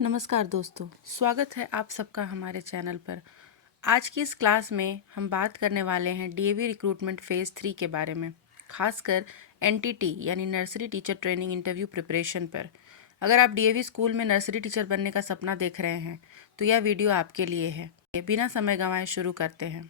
नमस्कार दोस्तों, स्वागत है आप सबका हमारे चैनल पर। आज की इस क्लास में हम बात करने वाले हैं डीएवी रिक्रूटमेंट फेज़ 3 के बारे में, खासकर एनटीटी यानी nursery teacher training interview preparation पर। अगर आप डीएवी स्कूल में नर्सरी टीचर बनने का सपना देख रहे हैं तो यह वीडियो आपके लिए है। बिना समय गंवाए शुरू करते हैं।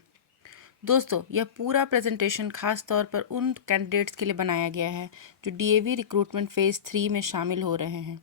दोस्तों, यह पूरा प्रेजेंटेशन खास तौर पर उन कैंडिडेट्स के लिए बनाया गया है जो डीएवी रिक्रूटमेंट फेज़ 3 में शामिल हो रहे हैं।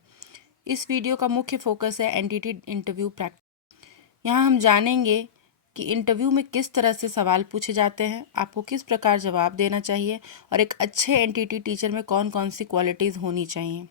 इस वीडियो का मुख्य फोकस है एनटीटी इंटरव्यू प्रैक्टिस। यहाँ हम जानेंगे कि इंटरव्यू में किस तरह से सवाल पूछे जाते हैं, आपको किस प्रकार जवाब देना चाहिए और एक अच्छे एनटीटी टीचर में कौन कौन सी क्वालिटीज़ होनी चाहिए।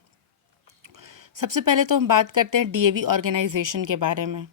सबसे पहले तो हम बात करते हैं डीएवी ऑर्गेनाइजेशन के बारे में।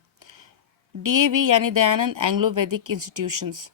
डीएवी यानी दयानंद एंग्लो वैदिक इंस्टीट्यूशंस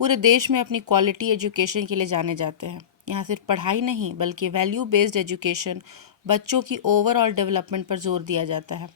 पूरे देश में अपनी क्वालिटी एजुकेशन के लिए जाने जाते हैं। यहाँ सिर्फ पढ़ाई नहीं बल्कि वैल्यू बेस्ड एजुकेशन, बच्चों की ओवरऑल डेवलपमेंट पर जोर दिया जाता है।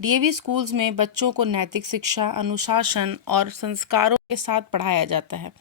डीएवी स्कूल्स में बच्चों को नैतिक शिक्षा, अनुशासन और संस्कारों के साथ पढ़ाया जाता है।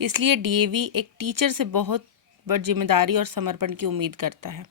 इसलिए डीएवी एक टीचर से बहुत बड़ी जिम्मेदारी और समर्पण की उम्मीद करता है।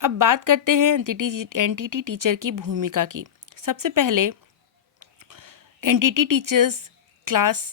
अब बात करते हैं एनटीटी टीचर की भूमिका की। सबसे पहले एनटीटी टीचर्स क्लास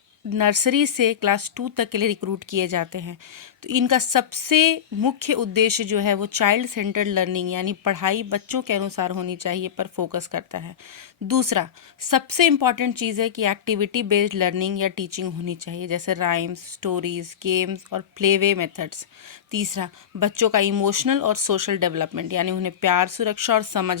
नर्सरी से क्लास 2 तक के लिए रिक्रूट किए जाते हैं। तो इनका सबसे मुख्य उद्देश्य जो है वो चाइल्ड सेंटर्ड लर्निंग यानी पढ़ाई बच्चों के अनुसार होनी चाहिए पर फोकस करता है। दूसरा, सबसे इम्पॉर्टेंट चीज़ है कि एक्टिविटी बेस्ड लर्निंग या टीचिंग होनी चाहिए, जैसे राइम्स, स्टोरीज, गेम्स और प्लेवे मेथड्स। तीसरा, बच्चों का इमोशनल और सोशल डेवलपमेंट यानी उन्हें प्यार, सुरक्षा और समझ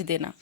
देना।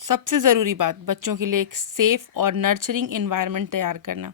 सबसे ज़रूरी बात, बच्चों के लिए एक सेफ़ और नर्चरिंग इन्वायरमेंट तैयार करना।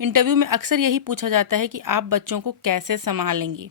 इंटरव्यू में अक्सर यही पूछा जाता है कि आप बच्चों को कैसे संभालेंगी।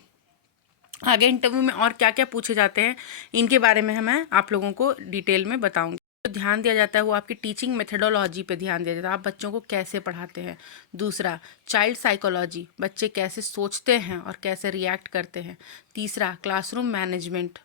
आगे इंटरव्यू में और क्या क्या पूछे जाते हैं इनके बारे में मैं आप लोगों को डिटेल में बताऊंगी। तो ध्यान दिया जाता है वो आपकी टीचिंग मेथडोलॉजी पे ध्यान दिया जाता है, आप बच्चों को कैसे पढ़ाते हैं। दूसरा, चाइल्ड साइकोलॉजी, बच्चे कैसे सोचते हैं और कैसे रिएक्ट करते हैं। तीसरा, क्लासरूम मैनेजमेंट।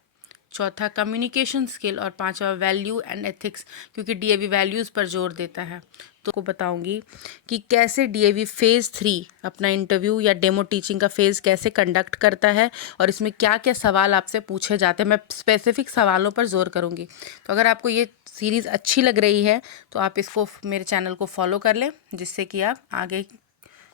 चौथा, कम्युनिकेशन स्किल। और पांचवा, वैल्यू एंड एथिक्स, क्योंकि डीएवी वैल्यूज़ पर जोर देता है। तो को बताऊंगी कि कैसे डीएवी फेज़ 3 अपना इंटरव्यू या डेमो टीचिंग का फेज़ कैसे कंडक्ट करता है और इसमें क्या क्या सवाल आपसे पूछे जाते हैं। मैं स्पेसिफिक सवालों पर जोर करूंगी। तो अगर आपको ये सीरीज़ अच्छी लग रही है तो आप इसको, मेरे चैनल को फॉलो कर लें, जिससे कि आप आगे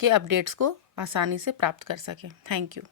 के अपडेट्स को आसानी से प्राप्त कर सकें। Thank you.